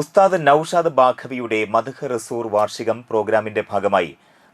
ഉസ്താദ് നൌഷാദ് ബാഖവിയുടെ മദ്ഹ് റസൂർ വാർഷികം പ്രോഗ്രാമിന്റെ ഭാഗമായി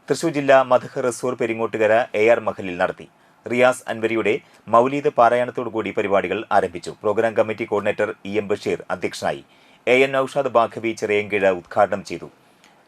തൃശൂർ ജില്ലാ മദ്ഹ് റസൂർ പെരിങ്ങോട്ടുകര AR മഹലിൽ നടത്തി. റിയാസ് അൻവരിയുടെ മൗലീദ് പാരായണത്തോടുകൂടി പരിപാടികൾ ആരംഭിച്ചു. Programme committee coordinator EM Basheer അധ്യക്ഷനായി. AN നൌഷാദ് ബാഖവി ചെറിയൻകീഴ ഉദ്ഘാടനം ചെയ്തു.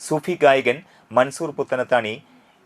സൂഫി ഗായകൻ മൻസൂർ പുത്തനത്താണി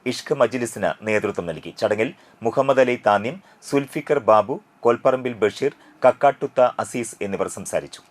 ഇഷ്ക് മജ്ലിസിന് നേതൃത്വം നൽകി. ചടങ്ങിൽ മുഹമ്മദ് അലി താന്യം, സുൽഫിക്കർ ബാബു, കോൽപ്പറമ്പിൽ ബഷീർ, കക്കാട്ടുത്ത അസീസ് എന്നിവർ സംസാരിച്ചു.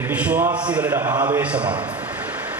വിശ്വാസികളുടെ ആവേശമാണ്.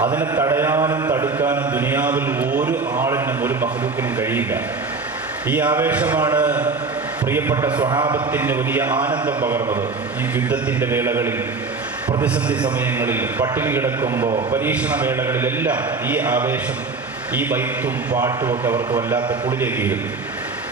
അതിനെ തടയാനും തടുക്കാനും ദുനിയാവിൽ ഒരു ആളിനും ഒരു മഖ്ലൂക്കിനും കഴിയില്ല. ഈ ആവേശമാണ് പ്രിയപ്പെട്ട സ്വഹാബത്തിന് വലിയ ആനന്ദം പകർന്നത്. ഈ യുദ്ധത്തിൻ്റെ വേളകളിൽ, പ്രതിസന്ധി സമയങ്ങളിൽ, പട്ടിണി കിടക്കുമ്പോൾ, പരീക്ഷണ വേളകളിലെല്ലാം ഈ ആവേശം, ഈ ബൈത്തും പാട്ടും ഒക്കെ അവർക്ക് വല്ലാത്ത കുളിരേകിയിരുന്നു.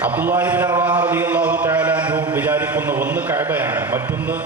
അബ്ദുല്ലാഹി ഇബ്നു റവാഹ റളിയല്ലാഹു തആല അൻഹു വിചാരിക്കുന്ന ഒന്ന് കഅബയാണ്, മറ്റൊന്ന്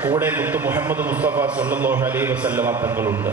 കൂടെ മുത്ത് മുഹമ്മദ് മുസ്തഫ സ്വല്ലല്ലാഹു അലൈഹി വസല്ലമ തങ്ങളുണ്ട്,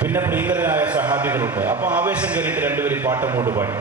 പിന്നെ പ്രിയങ്കരനായ സഹാബികളുണ്ട്. അപ്പോൾ ആവേശം കയറിയിട്ട് രണ്ടുപേരും പാട്ടങ്ങോട്ട് പാടി.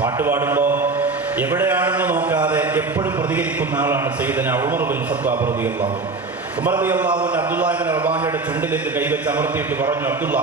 പാട്ട് പാടുമ്പോൾ എവിടെയാണെന്ന് നോക്കാതെ എപ്പോഴും പ്രതികരിക്കുന്ന ആളാണ് സയ്യിദന ഉമർ ബിൻ ഖത്താബ് റളിയല്ലാഹു അൻഹു. ഉമർ റളിയല്ലാഹു അൻഹു അബ്ദുല്ലാഹി ഇബ്നു റവാഹയുടെ ചുണ്ടിലേക്ക് കൈവച്ച് അമർത്തിയിട്ട് പറഞ്ഞു, അബ്ദുള്ള,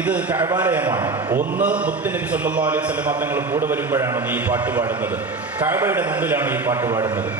ഇത് കഅബാലയമാണ്. ഒന്ന് മുത്ത് നബി സല്ലല്ലാഹു അലൈഹി വസല്ലം തങ്ങൾ കൂടെ വരുമ്പോഴാണ് നീ ഈ പാട്ട് പാടുന്നത്, കഅബയുടെ മുമ്പിലാണ് ഈ പാട്ട് പാടുന്നത്.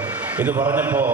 ഇത് പറഞ്ഞപ്പോൾ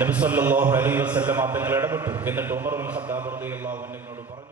നബി സല്ലല്ലാഹു അലൈഹി വസല്ലം തങ്ങൾ ഇടപെട്ടു. എന്നിട്ട് ഉമർ ബിൻ ഖത്താബ് റളിയല്ലാഹു അൻഹുവിനോട് പറഞ്ഞു,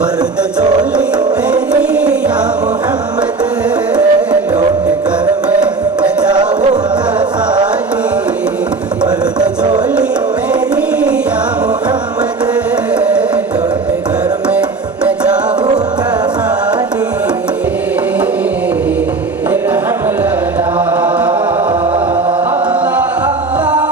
बर्द चोली मेरी या